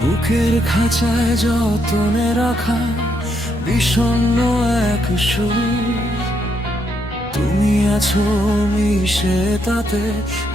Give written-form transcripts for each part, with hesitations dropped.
বুকের খাঁচায় যতনে রাখা বিষণ্ণ এক সুর, তুমি আছো মিশে তাতে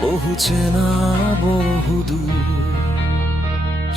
বহু চেনা বহু দূর।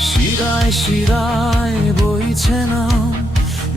শিরায় শিরায় বইছে না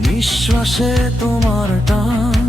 নিঃশ্বাসে তোমার টান,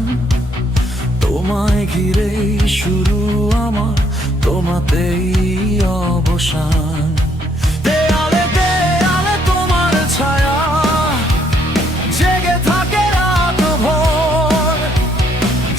তোমায় ঘিরেই শুরু আমার, তোমাতেই অবসান। দেয়ালে দেয়ালে তোমার ছায়া জেগে থাকে রাত ভোর,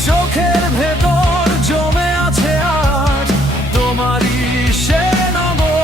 চোখের ভেতর জমে আছে আজ তোমারই সে নগর।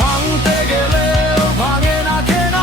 ভাঙতে গেলেও ভাঙে না কেন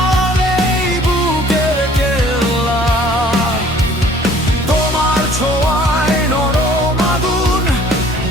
এই বুকের কেল্লা, তোমার ছোঁয়ায় নরম আগুন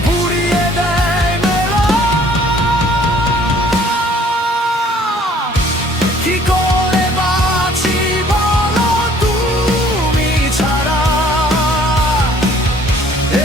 পুড়িয়ে দেয় মেলা। কি করে বাঁচি বলো তুমি ছাড়া,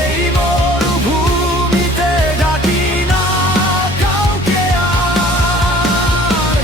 এই মরুভূমিতে ডাকি না কাউকে আর।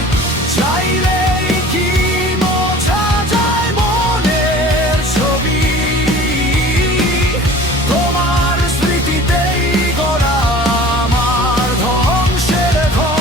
চাইলেই কি মোছা যায় মনের ছবি, তোমার স্মৃতিতেই গড়া আমার ধ্বংসের ঘর।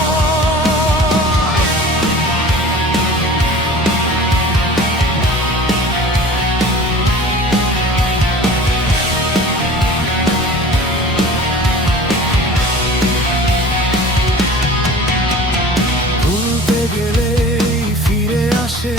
ভুলতে গেলেই ফিরে আসে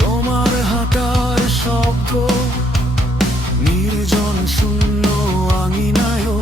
তোমার হাঁটার শব্দ, নির্জন শূন্য আঙিনায়ও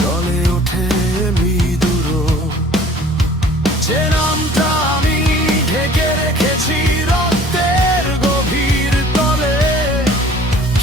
চলে ওঠে মৃদুর। যে নামটা আমি ঢেকে রেখেছি রক্তের গভীর তলে,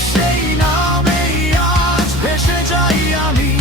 সেই নামেই আজ ভেসে যাই আমি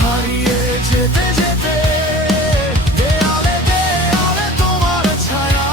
হারিয়ে যেতে যেতে। দেয়ালে দেয়ালে তোমার ছায়া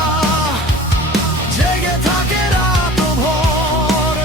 জেগে থাকে রাত ভোর,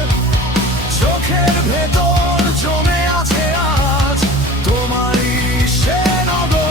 চোখের ভেতর জমে আছে আজ তোমারই সে নগর।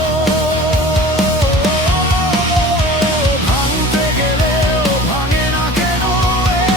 ভাঙতে গেলেও ভাঙে না কেন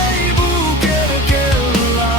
এই বুকের কেল্লা,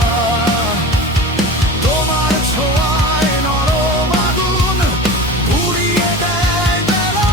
তোমার ছোঁয়ায় নরম আগুন পুড়িয়ে দেয় বেলা।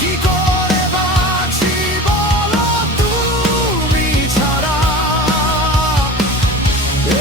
কি করে বাঁচি বলো তুমি ছাড়া,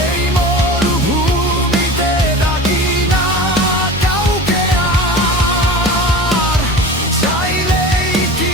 এই মরুভূমিতে ডাকি না কাউকে আর। চাইলেই কি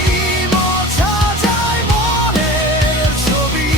মোছা যায় মনের ছবি,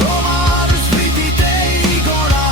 তোমার স্মৃতিতেই গড়া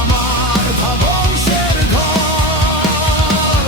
আমার ধ্বংসের ঘর।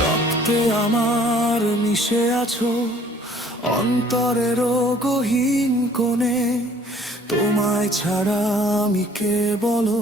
রক্তে আমার মিশে আছো অন্তরেরও গহীন কোণে, তোমায় ছাড়া আমি কে বলো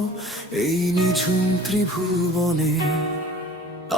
এই নিঝুম ত্রিভুবনে।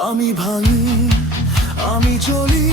আমি ভাঙি আমি চলি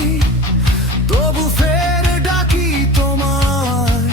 তবু ফের ডাকি তোমায়,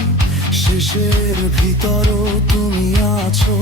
শেষের ভিতরও তুমি আছো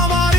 আমার